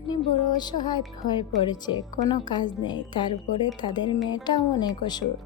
উনি বড় অসহায় হয়ে পড়েছে, কোনো কাজ নেই, তার উপরে তাদের মেয়েটাও অনেক অসুখ।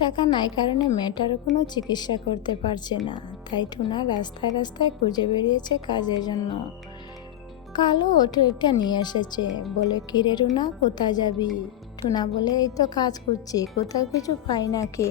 টাকা নাই কারণে মেয়েটারও কোনো চিকিৎসা করতে পারছে না। তাই টুনা রাস্তায় রাস্তায় খুঁজে বেরিয়েছে কাজের জন্য। কালো অটো একটা নিয়ে এসেছে, বলে কিরে টুনা কোথায় যাবি? টুনা বলে এই তো কাজ করছি, কোথাও কিছু পাই না। কে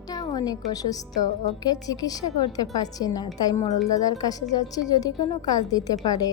এটা অনেক অসুস্থ, ওকে চিকিৎসা করতে পারছি না, তাই মোড়ল দাদার কাছে যাচ্ছি, যদি কোনো কাজ দিতে পারে।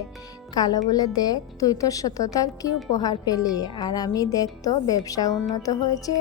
কালো বলে দেখ তুই তোর সততার কি উপহার পেলি, আর আমি দেখ তো ব্যবসা উন্নত হয়েছে,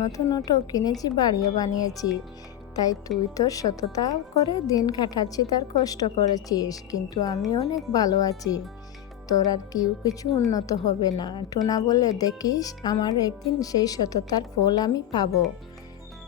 নতুন অটো কিনেছি, বাড়িও বানিয়েছি, তাই তুই তোর সততা করে দিন কাটাচ্ছি, তার কষ্ট করেছিস, কিন্তু আমি অনেক ভালো আছি, তোর আর কিছু উন্নত হবে না। টুনা বলে দেখিস আমার একদিন সেই সততার ফল আমি পাবো,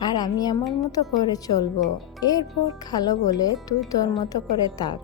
আর আমি আমার মতো করে চলবো। এরপর কালো বলে তুই তোর মতো করে থাক।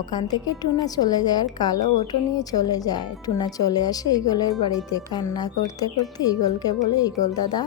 ওখান থেকে টুনা চলে যায় আর কালো অটো নিয়ে চলে যায়। টুনা চলে আসে ঈগলের বাড়িতে, কান্না করতে করতে ঈগলকে বলে, ঈগল দাদা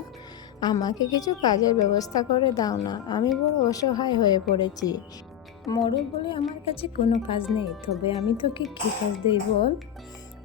আমাকে কিছু কাজের ব্যবস্থা করে দাও না, আমি বড় অসহায় হয়ে পড়েছি। মোড়ল বলে আমার কাছে কোনো কাজ নেই, তবে আমি তোকে কী কাজ দেই বল?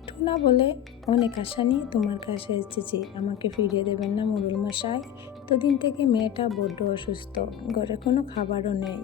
টুনা বলে অনেক আশা নিয়ে তোমার কাছে এসেছি, আমাকে ফিরিয়ে দেবেন না মোড়ল মশাই? দুদিন থেকে মেয়েটা বড্ড অসুস্থ, ঘরে কোনো খাবারও নেই,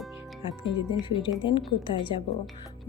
আপনি যদি ফিরিয়ে দেন কোথায় যাব?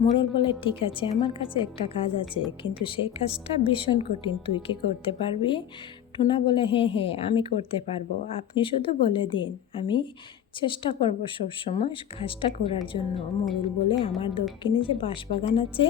মোড়ল বলে ঠিক আছে, আমার কাছে একটা কাজ আছে, কিন্তু সেই কাজটা ভীষণ কঠিন, তুই কি করতে পারবি? টুনা বলে হ্যাঁ হ্যাঁ আমি করতে পারবো, আপনি শুধু বলে দিন, আমি চেষ্টা করব সবসময় কাজটা করার জন্য। মোড়ল বলে আমার দক্ষিণে যে বাঁশবাগান আছে,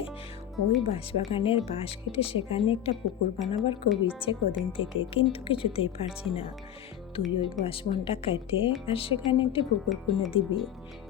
ওই বাঁশবাগানের বাঁশ কেটে সেখানে একটা পুকুর বানাবার খুব ইচ্ছে কদিন থেকে, কিন্তু কিছুতেই পারছি না। তুই ওই বাঁশবনটা কেটে আর সেখানে একটি পুকুর খুঁড়ে দিবি,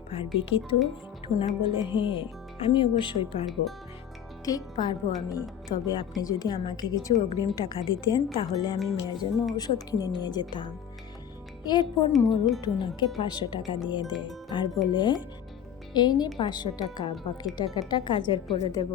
পারবি কি তুই? টুনা বলে হ্যাঁ আমি অবশ্যই পারবো, ঠিক পারবো আমি, তবে আপনি যদি আমাকে কিছু অগ্রিম টাকা দিতেন তাহলে আমি মেয়ের জন্য ওষুধ কিনে নিয়ে যেতাম। এরপর মোড়ল টুনাকে 500 টাকা দিয়ে দেয় আর বলে এই নে 500 টাকা, বাকি টাকাটা কাজের পরে দেব।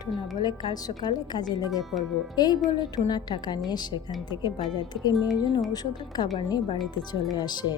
টুনা বলে কাল সকালে কাজে লেগে পড়বো। এই বলে টুনা টাকা নিয়ে সেখান থেকে বাজার থেকে মেয়ের জন্য ওষুধ আর খাবার নিয়ে বাড়িতে চলে আসে।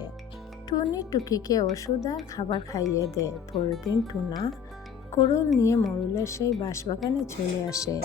টুনি টুকিকে ওষুধ আর খাবার খাইয়ে দেয়। পরের দিন টুনা কুড়ুল নিয়ে মোড়লের সেই বাঁশবাগানে চলে আসে।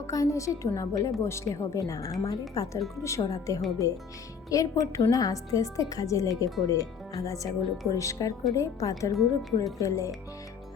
ওখানে এসে টুনা বলে বসলে হবে না, আমার এই পাথরগুলো সরাতে হবে। এরপর টুনা আস্তে আস্তে কাজে লেগে পড়ে, আগাছাগুলো পরিষ্কার করে পাথরগুলো খুঁড়ে ফেলে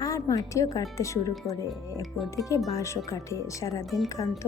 আর মাটিও কাটতে শুরু করে। এরপর দিকে বাঁশও কাটে। সারাদিন ক্লান্ত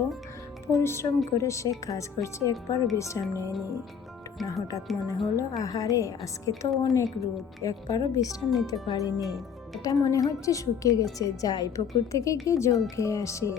পরিশ্রম করে সে কাজ করছে, একবারও বিশ্রাম নেয়নি। টুনা হঠাৎ মনে হলো, আহারে আজকে তো অনেক রোদ, একবারও বিশ্রাম নিতে পারিনি, এটা মনে হচ্ছে শুকিয়ে গেছে, যাই পুকুর থেকে গিয়ে জল খেয়ে আসি।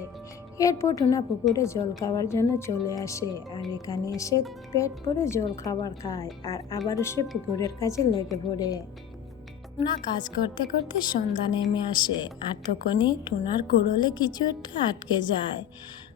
এরপর টুনা পুকুরে জল খাওয়ার জন্য চলে আসে, আর এখানে এসে পেট ভরে জল খাবার খায় আর আবারও সে পুকুরের কাছে লেগে পড়ে। টুনা কাজ করতে করতে সন্ধ্যা নেমে আসে, আর তখনই টুনার কুড়োলে কিছু একটা আটকে যায়।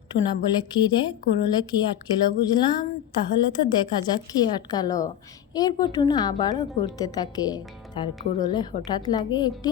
টুনা বলে কি রে, কুড়োলে কি আটকেলো বুঝলাম, তাহলে তো দেখা যাক কি আটকালো। এরপর টুনা আবারও ঘুরতে থাকে, তার কুড়োলে হঠাৎ লাগে একটি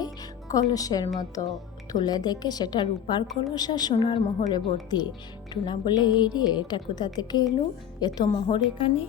কলসের মতো, তুলে দেখে সেটা রূপার কলস আর সোনার মোহরে ভর্তি। টুনা বলে এই রে, এটা কোথা থেকে এলো, এত মোহর এখানে,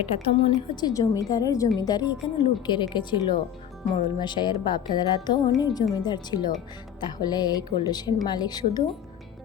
এটা তো মনে হচ্ছে জমিদারের জমিদারি এখানে লুকিয়ে রেখেছিল, মোড়ল মশাইয়ের বাপদাদারা তো অনেক জমিদার ছিল, তাহলে এই কলসের মালিক শুধু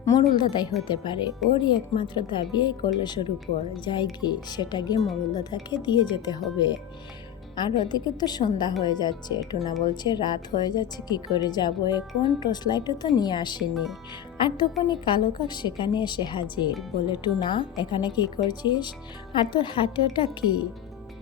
মোড়ল দাদাই হতে পারে, ওরই একমাত্র দাবি এই কলসের উপর, যাই গিয়ে সেটা গিয়ে মোড়ল দাদাকে দিয়ে যেতে হবে। আর ওদিকে তো সন্ধ্যা হয়ে যাচ্ছে, টুনা বলছে রাত হয়ে যাচ্ছে, কি করে যাব এখন, টর্চ লাইটও তো নিয়ে আসিনি। আর তখনই কালো কাক সেখানে এসে হাজির, বলে টুনা এখানে কি করছিস, আর তোর হাতে ওটা কি,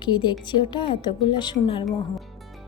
কি দেখছি ওটা, এতগুলো সোনার মোহর।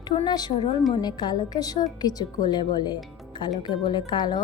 টুনা সরল মনে কালোকে সব কিছু খুলে বলে। কালোকে বলে কালো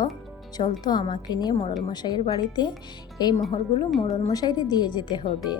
চল তো আমাকে নিয়ে মোড়ল মশাইয়ের বাড়িতে, এই মোহরগুলো মোড়ল মশাইকে দিয়ে যেতে হবে।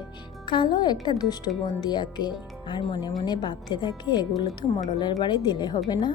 কালো একটা দুষ্ট বন্দি আঁকে আর মনে মনে ভাবতে থাকে এগুলো তো মোড়লের বাড়ি দিলে হবে না,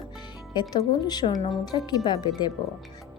এতগুলো স্বর্ণমুদ্রা কিভাবে দেব।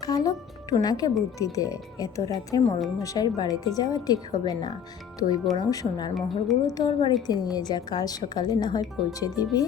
কালো টুনাকে বুদ্ধি দেয়, এত রাত্রে মোড়ল মশাইয়ের বাড়িতে যাওয়া ঠিক হবে না, তুই বরং সোনার মোহরগুলো তোর বাড়িতে নিয়ে যা, কাল সকালে না হয় পৌঁছে দিবি।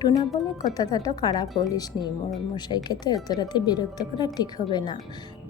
টুনা বলে কথাটা তো খারাপ বলিস নি, মোড়ল মশাইকে তো এত রাতে বিরক্ত করা ঠিক হবে না,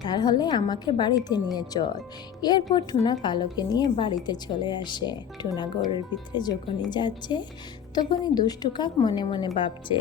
তাহলে আমাকে বাড়িতে নিয়ে চল। এরপর টুনা কালোকে নিয়ে বাড়িতে চলে আসে। টুনা ঘরের ভিতরে যখনই যাচ্ছে তখনই দুষ্টু কাক মনে মনে ভাবছে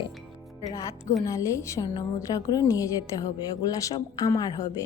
রাত গোনালেই স্বর্ণ মুদ্রাগুলো নিয়ে যেতে হবে, ওগুলা সব আমার হবে।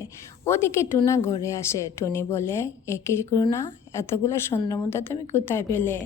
ওদিকে টুনা ঘরে আসে। টুনি বলে, একই টুনা, এতগুলো স্বর্ণ মুদ্রা তুমি কোথায় পেলে?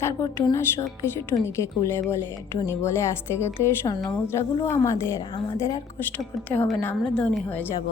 তারপর টুনা সব কিছু টুনিকে খুলে বলে। টুনি বলে, আজ থেকে তো এই স্বর্ণ মুদ্রাগুলো আমাদের আমাদের আর কষ্ট করতে হবে না, আমরা ধনী হয়ে যাব।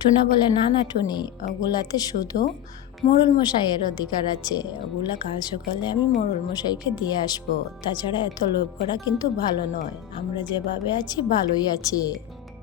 টুনা বলে, না না টুনি, ওগুলাতে শুধু মোড়ল মশাইয়ের অধিকার আছে, ওগুলা কাল সকালে আমি মোড়ল মশাইকে দিয়ে আসবো। তাছাড়া এত লোভ করা কিন্তু ভালো নয়, আমরা যেভাবে আছি ভালোই আছি।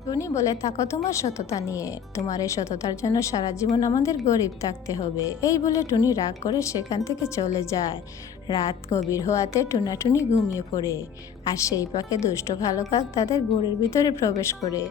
টুনি বলে, থাকো তোমার সততা নিয়ে, তোমার এই সততার জন্য সারা জীবন আমাদের গরিব থাকতে হবে। এই বলে টুনি রাগ করে সেখান থেকে চলে যায়। রাত গভীর হওয়াতে টুনাটুনি ঘুমিয়ে পড়ে। আর সেই পাকে দুষ্ট কালো কাক তাদের ঘরের ভিতরে প্রবেশ করে।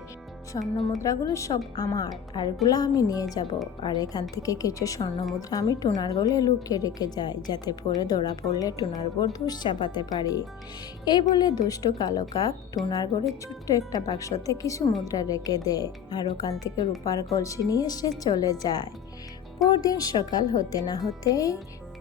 স্বর্ণ মুদ্রাগুলো সব আমার, আর এগুলো আমি নিয়ে যাব। আর এখান থেকে কিছু স্বর্ণ মুদ্রা আমি টুনার গলে লুকিয়ে রেখে যাই, যাতে পরে ধরা পড়লে টুনার উপর দোষ চাপাতে পারি। এই বলে দুষ্টু কালো কাক টুনার ঘরে ছোট্ট একটা বাক্সতে কিছু মুদ্রা রেখে দেয়, আর ওখান থেকে রূপার কলসি নিয়ে সে চলে যায়। পরদিন সকাল হতে না হতেই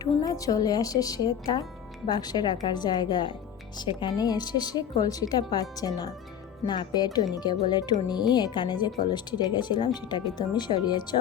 টুনা চলে আসে সে তার বাক্সে রাখার জায়গায়। সেখানে এসে সে কলসিটা পাচ্ছে না। না পেয়ে টুনিকে বলে, টুনি, এখানে যে কলসটি রেখেছিলাম সেটা কি তুমি সরিয়েছ?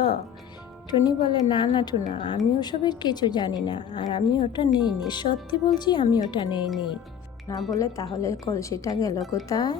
টুনি বলে, না না টুনা, আমি ওসবের কিছু জানি না, আর আমি ওটা নেইনি, সত্যি বলছি আমি ওটা নেইনি। না বলে, তাহলে কলসিটা গেল কোথায়?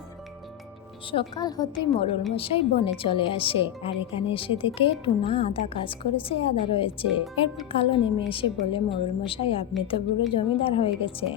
সকাল হতেই মোড়ল মশাই বনে চলে আসে, আর এখানে এসে দেখে টুনা আধা কাজ করেছে আধা রয়েছে। এরপর কালো নেমে এসে বলে, মোড়ল মশাই, আপনি তো বুড়ো জমিদার হয়ে গেছে,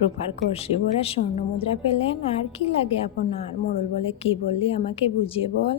রূপার কলসি ভরা স্বর্ণ মুদ্রা পেলেন, আর কি লাগে আপনার? মোড়ল বলে, কি বললি আমাকে বুঝিয়ে বল।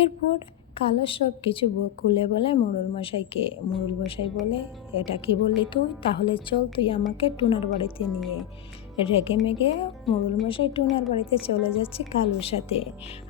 এরপর কালো সব কিছু খুলে বলে মোড়ল মশাইকে। মোড়ল মশাই বলে, এটা কি বললি তুই? তাহলে চল তুই আমাকে টুনার বাড়িতে নিয়ে। রেগে মেগে মোড়ল মশাই টুনার বাড়িতে চলে যাচ্ছে কালোর সাথে।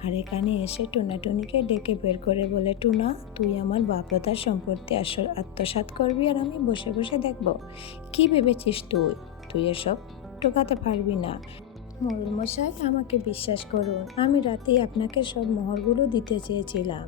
আর এখানে এসে টুনাটুনিকে ডেকে বের করে বলে, টুনা, তুই আমার বাপদাদার সম্পত্তি আত্মসাৎ করবি, আর আমি বসে বসে দেখব? কি ভেবেছিস তুই? তুই এসব টোকাতে পারবি না। মোড়ল মশাই, আমাকে বিশ্বাস করুন, আমি রাতেই আপনাকে সব মোহরগুলো দিতে চেয়েছিলাম,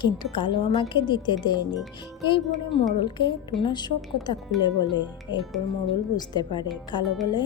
কিন্তু কালো আমাকে দিতে দেয়নি। এই বলে মোড়লকে টুনার সব কথা খুলে বলে। এরপর মোড়ল বুঝতে পারে কালো বলে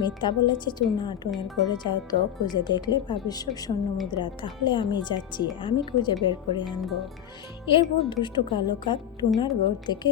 মিথ্যা বলেছে। টুনার করে যাও তো, খুঁজে দেখলে পাবে সব স্বর্ণ মুদ্রা। তাহলে আমি যাচ্ছি, আমি খুঁজে বের করে আনবো। এরপর দুষ্টু কালো কাক টুনার ঘর থেকে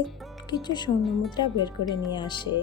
কিছু স্বর্ণ মুদ্রা বের করে নিয়ে আসে,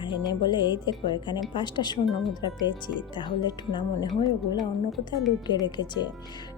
আর এনে বলে, এই দেখো, এখানে 5টা স্বর্ণ মুদ্রা পেয়েছি। তাহলে টুনা মনে হয় ওগুলো অন্য কোথাও লুকিয়ে রেখেছে।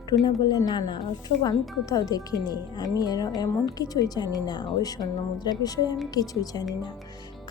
টুনা বলে, না না, ওসব আমি কোথাও দেখিনি, আমি এমন কিছুই জানি না, ওই স্বর্ণ মুদ্রা বিষয়ে আমি কিছুই জানি না।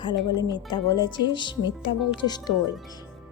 কালো বলে, মিথ্যা বলেছিস, মিথ্যা বলছিস তুই।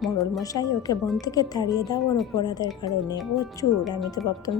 মোড়ল মশাই, ওকে বন থেকে তাড়িয়ে দাও ওর অপরাধের কারণে, ও চোর। আমি তো ভাবতাম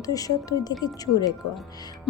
তুই দেখি চোর একর।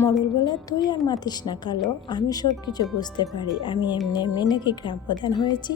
মোড়ল বলে, তুই আর মাতিস না কালো, আমি সব কিছু বুঝতে পারি, আমি এমনি এমনি নাকি গ্রাম প্রধান হয়েছি,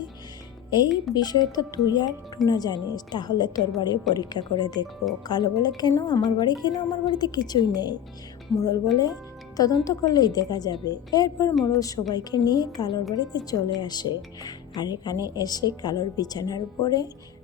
এই বিষয়ে তো তুই আর টুনা জানিস, তাহলে তোর বাড়িও পরীক্ষা করে দেখবো। কালো বলে, কেন আমার বাড়ি? কেন আমার বাড়িতে কিছুই নেই। মোড়ল বলে, তদন্ত করলেই দেখা যাবে। এরপর মোড়ল সবাইকে নিয়ে কালোর বাড়িতে চলে আসে, আর এখানে এসে কালোর বিছানার উপরে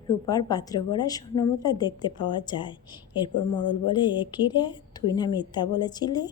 রূপার পাত্র ভরা স্বর্ণমুদ্রা দেখতে পাওয়া যায়। এরপর মোড়ল বলে, এ কী রে, তুই না মিথ্যা বলেছিলি,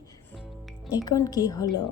এখন কি হলো?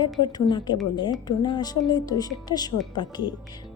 এরপর টুনাকে বলে, টুনা, আসলে তুই একটা সৎ পাখি,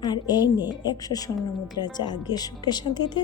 আর এই নে 100 স্বর্ণ মুদ্রা, যা গিয়ে সুখে শান্তিতে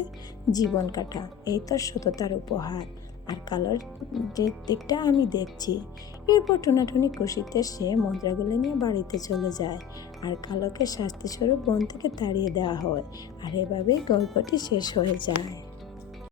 জীবন কাটা, এই তোর সততার উপহার। আর কালোর যে দিকটা আমি দেখছি। এরপর টুনাটুনি খুশিতে সে মুদ্রাগুলো নিয়ে বাড়িতে চলে যায়, আর কালোকে শাস্তিস্বরূপ বন থেকে তাড়িয়ে দেওয়া হয়। আর এভাবেই গল্পটি শেষ হয়ে যায়।